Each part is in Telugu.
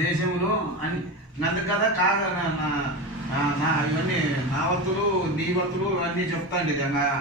దేశంలో అని అందుకు కదా కాగా ఇవన్నీ నా వత్తులు నీ వత్తులు అన్నీ చెప్తాండి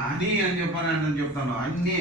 అని అని చెప్పాను చెప్తాను అన్నీ.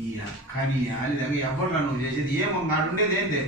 ఈ అక్కని అది ఎవరు నువ్వు చేసేది ఏమో ఉండేది ఏంటి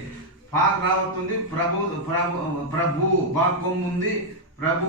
పాక్ రావతుంది ప్రభు ప్రభు ప్రభు బాక్కొమ్ము ఉంది ప్రభు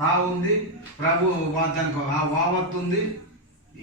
తా ఉంది ప్రభు దానికి వావత్తుంది.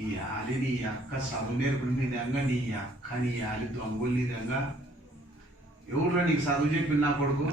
ఈ ఆలి నీ అక్క చదువు నేర్పిన విధంగా నీ అక్క నీ ఆలి దొంగలు నీ విధంగా ఎవరురా నీకు చదువు చెప్పింది నా కొడుకు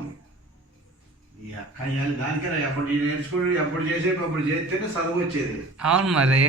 ఈ అక్క ఇవ్వాలి దానికేనా ఎప్పుడు నేర్చుకుని ఎప్పుడు చేసేటప్పుడు అప్పుడు చేస్తేనే చదువు వచ్చేది. అవును మరి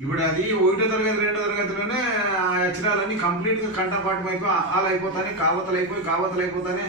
ఇప్పుడు అది 1వ తరగతి 2వ తరగతిలోనే అక్షరాలన్నీ కంప్లీట్గా కంఠపాఠం అయిపోయి ఆలు అయిపోతానే కావతలు అయిపోతానే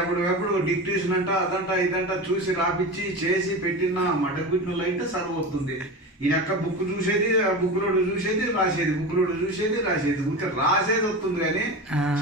ఎప్పుడు డిక్టేషన్ అంట అదంట ఇదంట చూసి రాపిచ్చి చేసి పెట్టిన మటగుట్టినలో అయితే చదువు వస్తుంది. ఈయన అక్క బుక్ చూసేది బుక్లోడు చూసేది రాసేది బుక్లోడు చూసేది రాసేది ఊరికే రాసేది వస్తుంది కానీ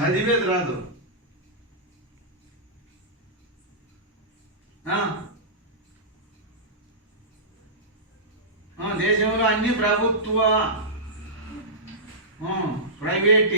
చదివేది రాదు. దేశంలో అన్ని ప్రభుత్వ ప్రైవేట్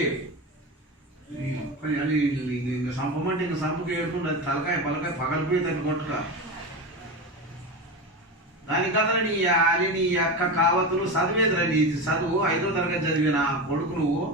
ఇంకా సంపమంటే ఇంకా సంపకి ఏడుకుంటే అది తలకాయ పలకాయ పగలిపోయి తగ్గి కొట్టుక దాని కథ నీ అక్క కావతులు చదివేదిరా నీ చదువు 5వ తరగతి చదివిన కొడుకు నువ్వు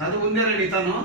చదువు ఉందేరా నీ తను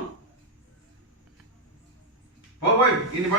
పోయి ఇన్ని